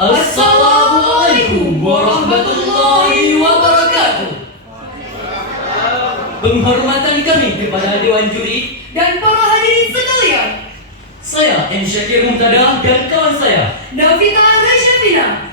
Assalamualaikum warahmatullahi wabarakatuh. Penghormatan kami kepada Dewan Juri dan para hadirin sekalian. Saya M. Syakir Muntada dan kawan saya Navita Rasyafina,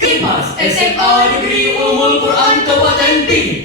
Kimas SMA Negeri Ulumul Quran Kabupaten Pidi,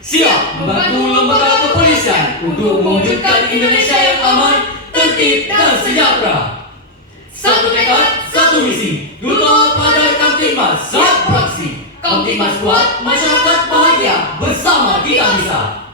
siap membantu lembaga kepolisian untuk mewujudkan Indonesia yang aman, tertib dan sejahtera. Satu tekad, satu misi, Duta pada Kamtibmas, siap beraksi. Kamtibmas kuat, masyarakat bahagia, bersama kita bisa.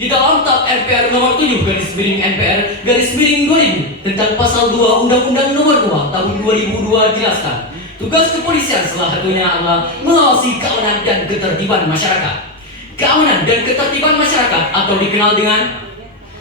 Di dalam TAP MPR nomor 7 garis miring NPR garis miring 2000 tentang pasal 2 Undang-Undang nomor 2 tahun 2002 jelaskan, tugas kepolisian salah satunya adalah mengawasi keamanan dan ketertiban masyarakat. Keamanan dan ketertiban masyarakat atau dikenal dengan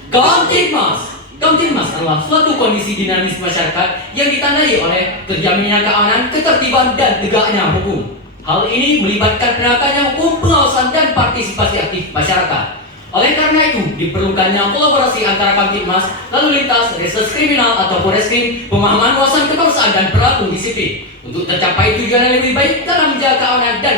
Kamtibmas. Kamtibmas adalah suatu kondisi dinamis masyarakat yang ditandai oleh terjaminnya keamanan, ketertiban, dan tegaknya hukum. Hal ini melibatkan penegakannya hukum, pengawasan, dan partisipasi aktif masyarakat. Oleh karena itu, diperlukannya kolaborasi antara Kamtibmas, lalu lintas, reses kriminal atau Polreskrim, pemahaman wawasan kebangsaan, dan perilaku disiplin untuk tercapai tujuan yang lebih baik dalam menjaga keamanan dan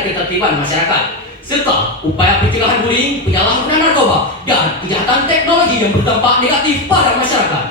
ketertiban masyarakat, serta upaya pencegahan bullying, penyalahgunaan narkoba, dan kejahatan teknologi yang berdampak negatif pada masyarakat.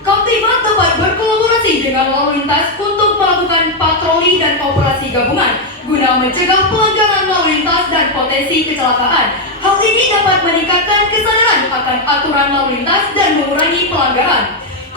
Kamtibmas dapat berkolaborasi dengan lalu lintas untuk melakukan patroli dan operasi gabungan guna mencegah pelanggaran lalu lintas dan potensi kecelakaan. Hal ini dapat meningkatkan kesadaran akan aturan lalu lintas dan mengurangi pelanggaran.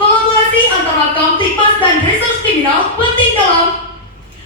Kolaborasi antara Kamtibmas dan Reserse Kriminal penting dalam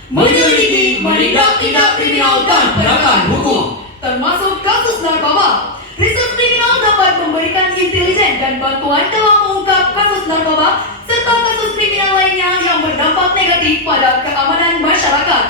menyelidiki, menindak tindak kriminal dan penegakan hukum, termasuk kasus narkoba. Reserse Kriminal dapat memberikan intelijen dan bantuan dalam mengungkap kasus narkoba serta kasus kriminal lainnya yang berdampak negatif pada keamanan masyarakat.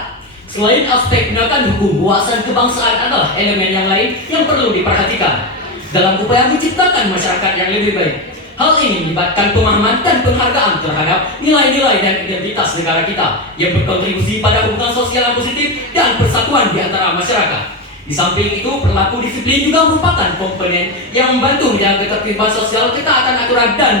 Selain aspek penegakan hukum, wawasan kebangsaan adalah elemen yang lain yang perlu diperhatikan dalam upaya menciptakan masyarakat yang lebih baik. Hal ini melibatkan pemahaman dan penghargaan terhadap nilai-nilai dan identitas negara kita yang berkontribusi pada hubungan sosial yang positif dan persatuan di antara masyarakat. Di samping itu, perilaku disiplin juga merupakan komponen yang membantu menjaga ketertiban sosial, ketaatan aturan, dan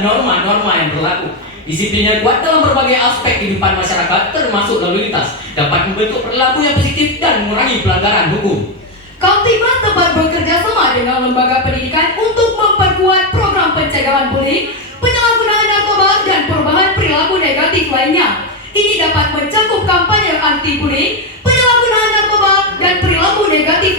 norma-norma yang berlaku. Disiplin yang kuat dalam berbagai aspek kehidupan masyarakat, termasuk lalu lintas, dapat membentuk perilaku yang positif dan mengurangi pelanggaran hukum. Kamtibmas dapat bekerja sama dengan lembaga pendidikan untuk memperkuat program pencegahan bullying, penyalahgunaan narkoba, dan perubahan perilaku negatif lainnya. Ini dapat mencakup kampanye anti-bullying, penyalahgunaan narkoba, dan perilaku negatif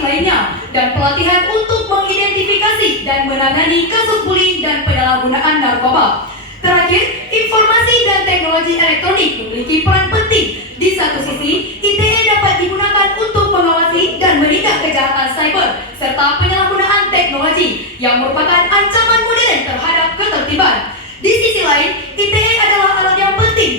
lainnya, dan pelatihan untuk mengidentifikasi dan menangani kasus bullying dan penyalahgunaan narkoba. Terakhir, informasi dan teknologi elektronik memiliki peran penting. Di satu sisi, ITE dapat digunakan untuk mengawasi dan menindak kejahatan cyber serta penyalahgunaan teknologi yang merupakan ancaman modern terhadap ketertiban. Di sisi lain, ITE adalah alat yang penting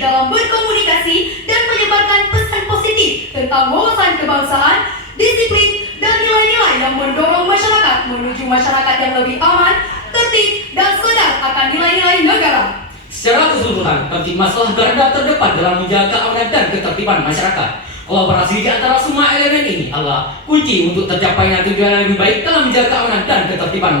dalam berkomunikasi dan menyebarkan pesan positif tentang wawasan kebangsaan, disiplin, dan nilai-nilai yang mendorong masyarakat menuju masyarakat yang lebih aman, tertib, dan sadar akan nilai-nilai negara. Secara keseluruhan, Kamtibmas telah garda terdepan dalam menjaga keamanan dan ketertiban masyarakat. Kolaborasi di antara semua elemen ini adalah kunci untuk tercapainya tujuan yang lebih baik dalam menjaga keamanan dan ketertiban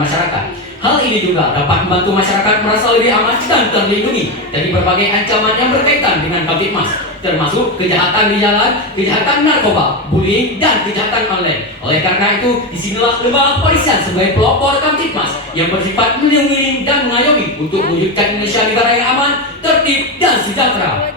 masyarakat. Hal ini juga dapat membantu masyarakat merasa lebih aman dan terlindungi dari berbagai ancaman yang berkaitan dengan Kamtibmas, termasuk kejahatan di jalan, kejahatan narkoba, bullying, dan kejahatan online. Oleh karena itu, disinilah lembaga kepolisian sebagai pelopor Kamtibmas yang bersifat melindungi dan mengayomi untuk mewujudkan Indonesia negara yang aman, tertib, dan sejahtera.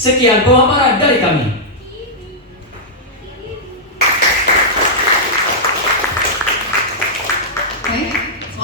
Sekian pemaparan dari kami.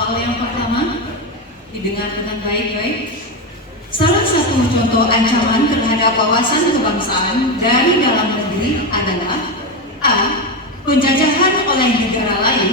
Soal yang pertama didengar dengan baik-baik. Salah satu contoh ancaman terhadap wawasan kebangsaan dari dalam negeri adalah A. Penjajahan oleh negara lain,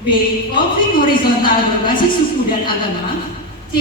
B. Konflik horizontal berbasis suku dan agama, C.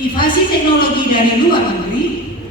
Invasi teknologi dari luar negeri,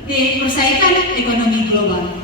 D. Persaingan ekonomi global.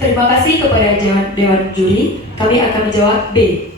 Terima kasih kepada Dewan Juri. Kami akan menjawab B.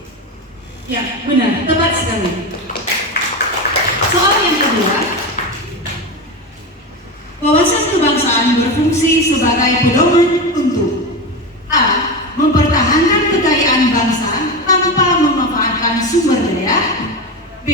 Ya, benar, tepat sekali. Soal yang kedua, wawasan kebangsaan berfungsi sebagai pedoman untuk A. Mempertahankan kekayaan bangsa tanpa memanfaatkan sumber daya, B.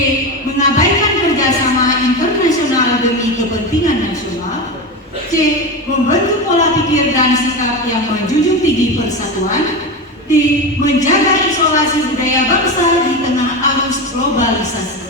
Mengabaikan kerjasama internasional demi kepentingan nasional, C. membentuk pola pikir dan sikap yang menjunjung tinggi persatuan. D. Menjaga isolasi budaya bangsa di tengah arus globalisasi.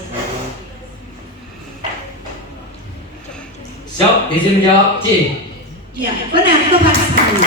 Siap, izin menjawab C. Ya, benar, tepat sekali.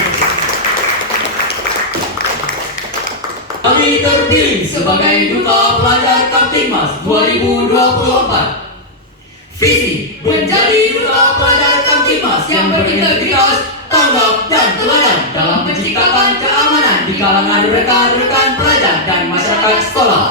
Kami terpilih sebagai Duta Pelajar Kamtibmas 2024. Visi menjadi Duta Pelajar Kamtibmas yang berintegritas, tanggap dan teladan dalam menciptakan keamanan di kalangan rekan-rekan pelajar dan masyarakat sekolah.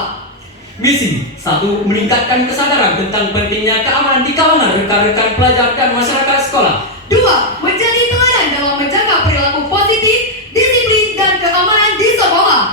Misi 1. Meningkatkan kesadaran tentang pentingnya keamanan di kalangan rekan-rekan pelajar dan masyarakat sekolah. 2. Menjadi teladan dalam menjaga perilaku positif, disiplin dan keamanan di sekolah.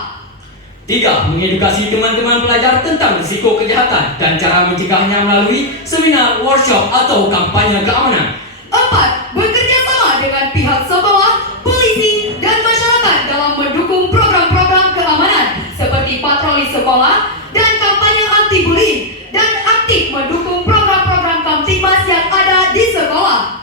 3. Mengedukasi teman-teman pelajar tentang risiko kejahatan dan cara mencegahnya melalui seminar, workshop, atau kampanye keamanan. 4. Bekerja sama dengan pihak sekolah, polisi, dan masyarakat dalam mendukung program-program keamanan seperti patroli sekolah dan kampanye anti-bullying, dan aktif mendukung program-program Kamtibmas yang ada di sekolah.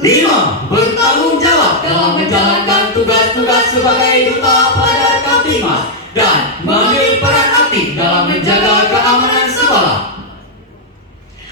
5. Bertanggung jawab dalam menjalankan tugas-tugas sebagai Duta Pelajar Kamtibmas dan mengambil peran aktif dalam menjaga keamanan sekolah.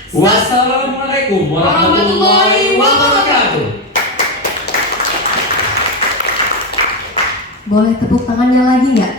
Wassalamualaikum warahmatullahi wabarakatuh. Boleh tepuk tangannya lagi nggak?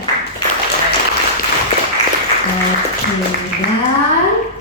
Oke, dan